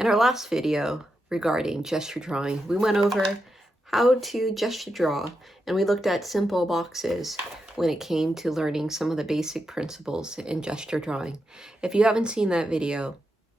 In our last video regarding gesture drawing, we went over how to gesture draw, and we looked at simple boxes when it came to learning some of the basic principles in gesture drawing. If you haven't seen that video,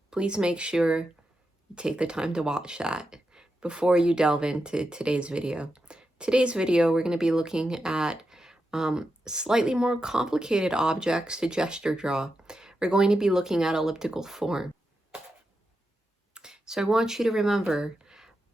please make sure you take the time to watch that before you delve into today's video. Today's video, we're going to be looking at slightly more complicated objects to gesture draw. We're going to be looking at elliptical form. So I want you to remember,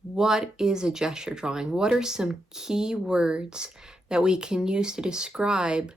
what is a gesture drawing? What are some key words that we can use to describe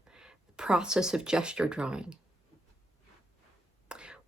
the process of gesture drawing?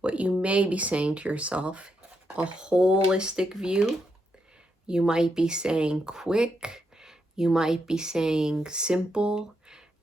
What you may be saying to yourself, a holistic view. You might be saying quick. You might be saying simple.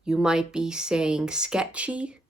You might be saying sketchy,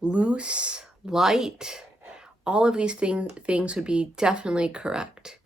loose, light. All of these things would be definitely correct.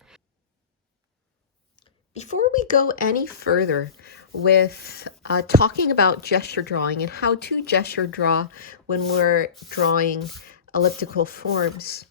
Before we go any further with talking about gesture drawing and how to gesture draw when we're drawing elliptical forms,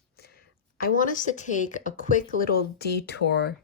I want us to take a quick little detour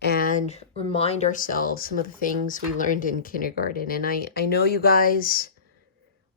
and remind ourselves some of the things we learned in kindergarten. And I know you guys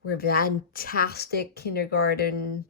were fantastic kindergarten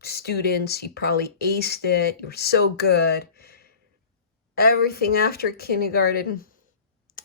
students. You probably aced it. You were so good. Everything after kindergarten,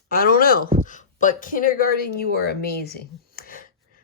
I don't know, but kindergarten, you were amazing.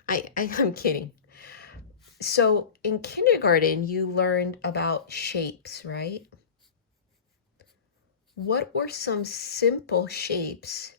I'm kidding. So in kindergarten, you learned about shapes, right? What were some simple shapes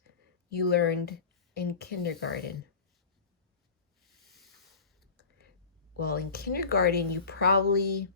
you learned in kindergarten? Well, in kindergarten, you probably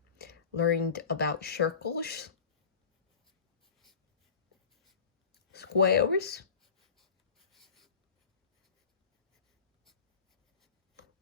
learned about circles, squares,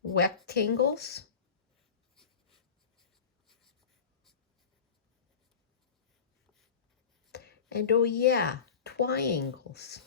rectangles, and oh yeah, triangles.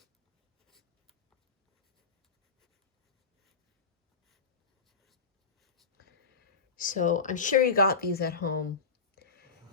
So I'm sure you got these at home.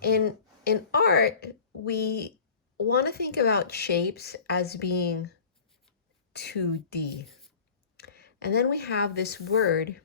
In art, we want to think about shapes as being 2D. And then we have this word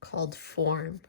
called form.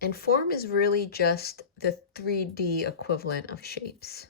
And form is really just the 3D equivalent of shapes.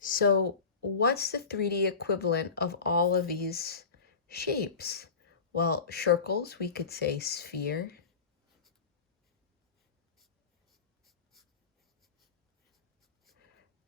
So what's the 3D equivalent of all of these shapes? Well, circles, we could say sphere.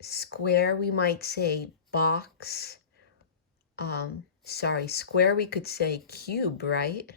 Square, we might say box. Square, we could say cube, right?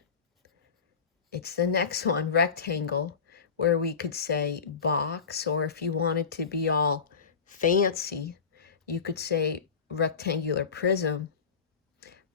It's the next one, rectangle, where we could say box, or if you wanted to be all fancy, you could say rectangular prism.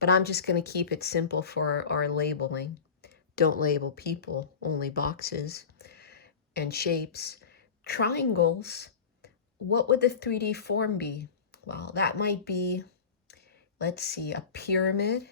But I'm just going to keep it simple for our labeling. Don't label people, only boxes and shapes. Triangles, what would the 3D form be? Well, that might be, let's see, a pyramid.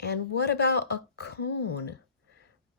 And what about a cone?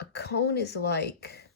A cone is like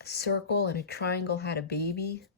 a circle and a triangle had a baby.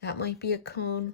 That might be a cone.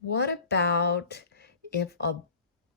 What about if a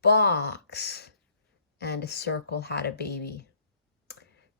box and a circle had a baby?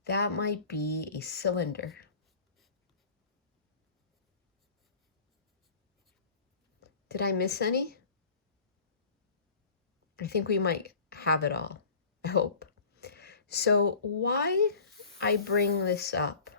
That might be a cylinder. Did I miss any? I think we might have it all, I hope. So why I bring this up?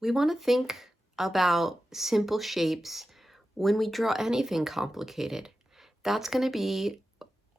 We want to think about simple shapes when we draw anything complicated. That's going to be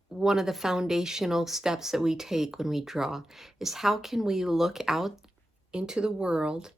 one of the foundational steps that we take when we draw, is how can we look out into the world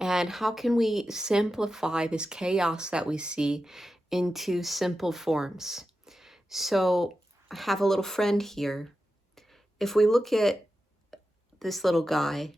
and how can we simplify this chaos that we see into simple forms. So I have a little friend here. If we look at this little guy,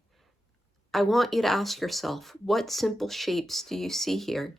I want you to ask yourself, what simple shapes do you see here?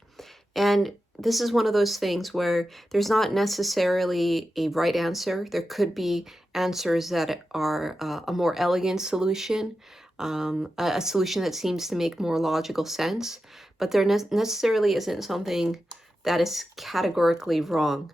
And this is one of those things where there's not necessarily a right answer. There could be answers that are a more elegant solution, a solution that seems to make more logical sense, but there necessarily isn't something that is categorically wrong.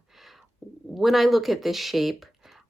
When I look at this shape,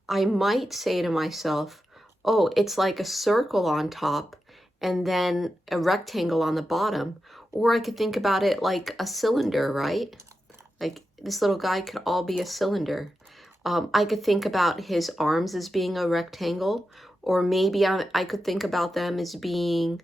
I might say to myself, oh, it's like a circle on top and then a rectangle on the bottom. Or I could think about it like a cylinder, right? Like this little guy could all be a cylinder. I could think about his arms as being a rectangle, or maybe I could think about them as being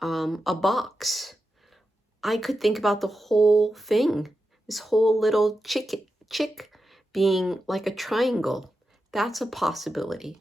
a box. I could think about the whole thing, this whole little chick being like a triangle. That's a possibility.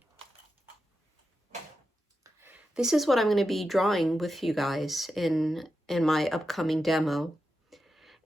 This is what I'm going to be drawing with you guys in my upcoming demo.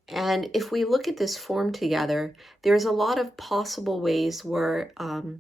And if we look at this form together, there's a lot of possible ways where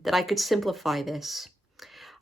that I could simplify this.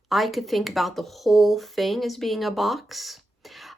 I could think about the whole thing as being a box.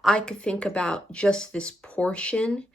I could think about just this portion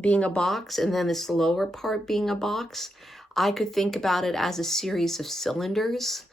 being a box and then this lower part being a box. I could think about it as a series of cylinders.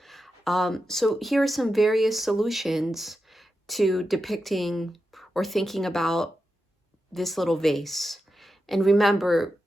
So here are some various solutions to depicting or thinking about this little vase. And remember,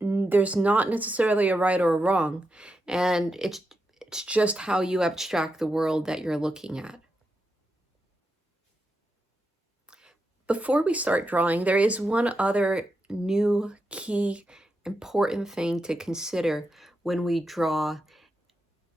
there's not necessarily a right or a wrong, and it's just how you abstract the world that you're looking at. Before we start drawing, there is one other new key important thing to consider when we draw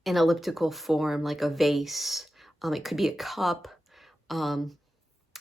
an elliptical form like a vase. It could be a cup,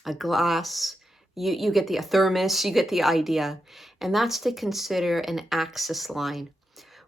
a glass, you get a thermos, you get the idea. And that's to consider an axis line.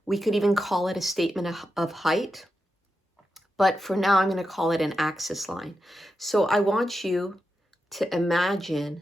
We could even call it a statement of height, but for now I'm going to call it an axis line. So I want you to imagine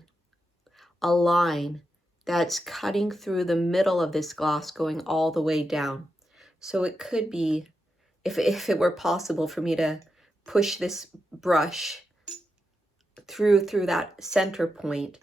a line that's cutting through the middle of this glass going all the way down. So it could be, if it were possible for me to push this brush through that center point,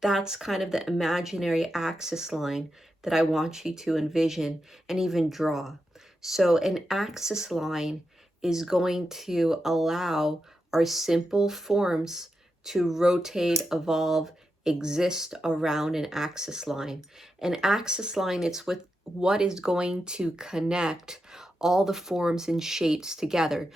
that's kind of the imaginary axis line that I want you to envision and even draw. So an axis line is going to allow our simple forms to rotate, evolve, exist around an axis line. An axis line, it's what is going to connect all the forms and shapes together.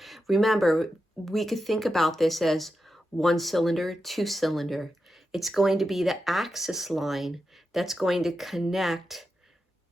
Remember, we could think about this as one cylinder, two cylinder. It's going to be the axis line that's going to connect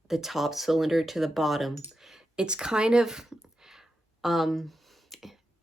the top cylinder to the bottom. It's kind of,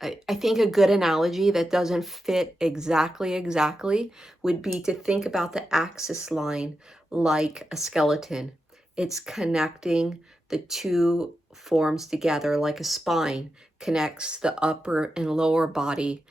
I think a good analogy that doesn't fit exactly would be to think about the axis line like a skeleton. It's connecting the two forms together like a spine connects the upper and lower body.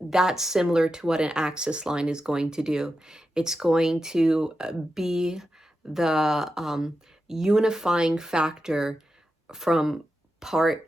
That's similar to what an axis line is going to do. It's going to be the unifying factor from part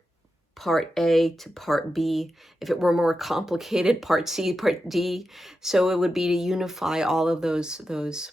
A to part B. If it were more complicated, part C, part D. So it would be to unify all of those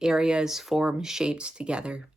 areas, forms, shapes together.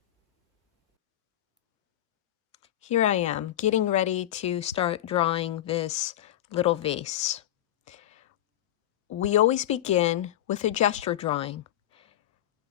Here I am getting ready to start drawing this little vase. We always begin with a gesture drawing.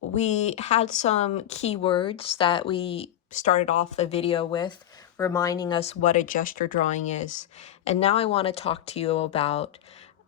We had some keywords that we started off the video with, reminding us what a gesture drawing is. And now I want to talk to you about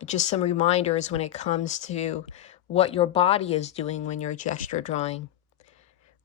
just some reminders when it comes to what your body is doing when you're gesture drawing.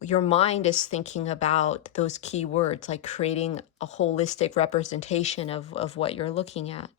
Your mind is thinking about those key words, like creating a holistic representation of what you're looking at.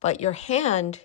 But your hand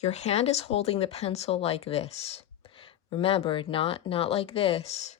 is holding the pencil like this. Remember, not like this,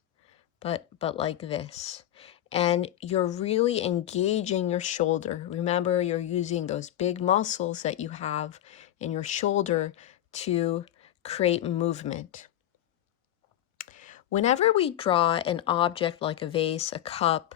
but like this. And you're really engaging your shoulder. Remember, you're using those big muscles that you have in your shoulder to create movement. Whenever we draw an object like a vase, a cup,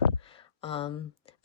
a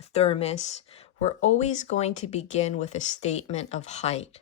thermos, we're always going to begin with a statement of height.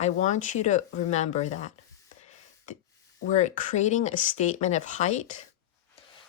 I want you to remember that. We're creating a statement of height,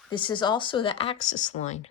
This is also the axis line.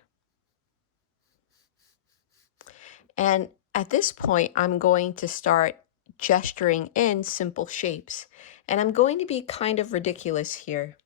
And at this point, I'm going to start gesturing in simple shapes. And I'm going to be kind of ridiculous here,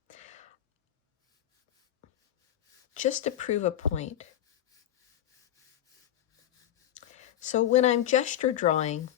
just to prove a point. So when I'm gesture drawing,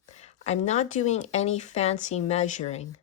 I'm not doing any fancy measuring.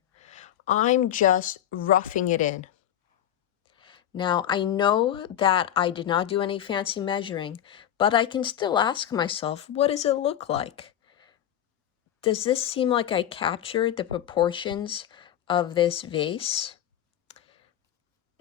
I'm just roughing it in. Now, I know that I did not do any fancy measuring, but I can still ask myself, what does it look like? Does this seem like I captured the proportions of this vase?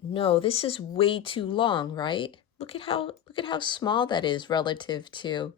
No, this is way too long, right? Look at how small that is relative to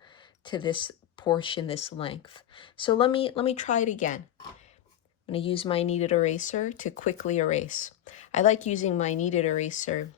this portion, this length. So let me try it again. I'm going to use my kneaded eraser to quickly erase. I like using my kneaded eraser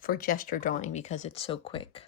for gesture drawing because it's so quick.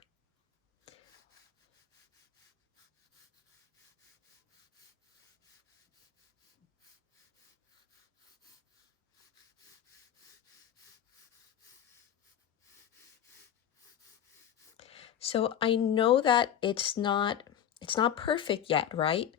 So I know that it's not perfect yet, right?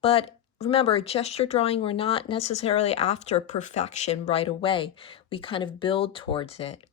But remember, gesture drawing, we're not necessarily after perfection right away. We kind of build towards it.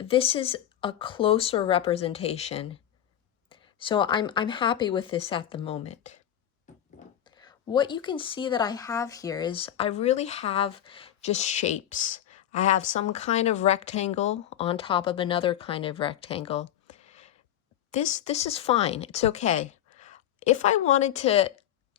This is a closer representation. So I'm happy with this at the moment. What you can see that I have here is I really have just shapes. I have some kind of rectangle on top of another kind of rectangle. This is fine. It's okay. If I wanted to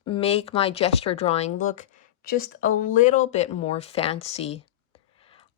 make my gesture drawing look just a little bit more fancy,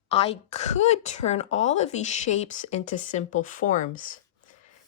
I could turn all of these shapes into simple forms.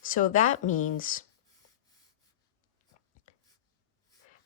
So that means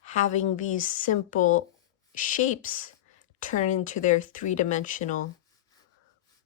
having these simple shapes turn into their three-dimensional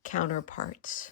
counterparts.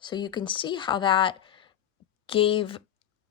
So you can see how that gave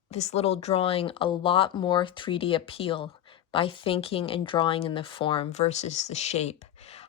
this little drawing a lot more 3D appeal by thinking and drawing in the form versus the shape.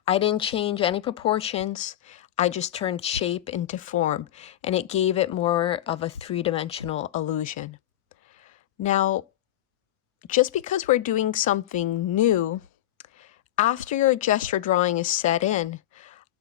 I didn't change any proportions. I just turned shape into form, and it gave it more of a three-dimensional illusion. Now, just because we're doing something new, after your gesture drawing is set in,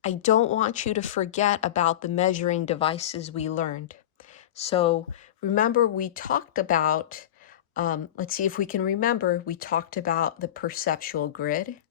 I don't want you to forget about the measuring devices we learned. So remember, we talked about, let's see if we can remember, we talked about the perceptual grid.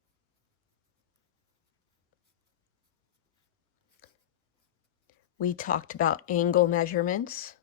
We talked about angle measurements.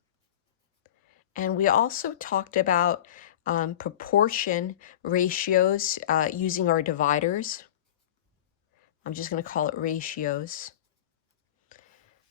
And we also talked about proportion ratios using our dividers. I'm just going to call it ratios.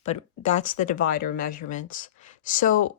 But that's the divider measurements. So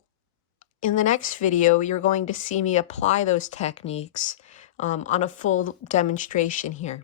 in the next video, you're going to see me apply those techniques on a full demonstration here.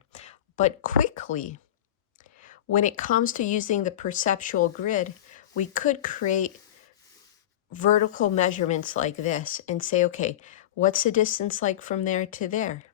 But quickly, when it comes to using the perceptual grid, we could create vertical measurements like this and say, okay, what's the distance like from there to there?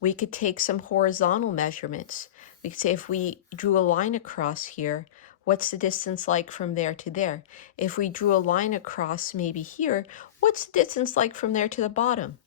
We could take some horizontal measurements. We could say if we drew a line across here, what's the distance like from there to there? If we drew a line across maybe here, what's the distance like from there to the bottom?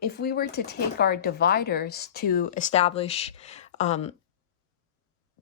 If we were to take our dividers to establish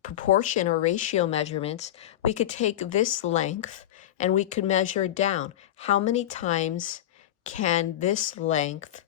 proportion or ratio measurements, we could take this length and we could measure down. How many times can this length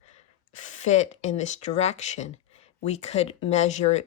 fit in this direction? We could measure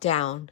down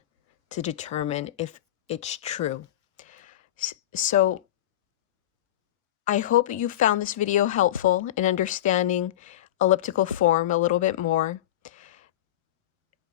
to determine if it's true. So I hope you found this video helpful in understanding elliptical form a little bit more.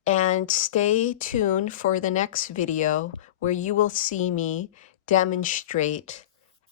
And stay tuned for the next video where you will see me demonstrate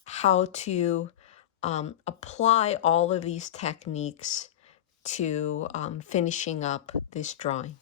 how to apply all of these techniques to finishing up this drawing.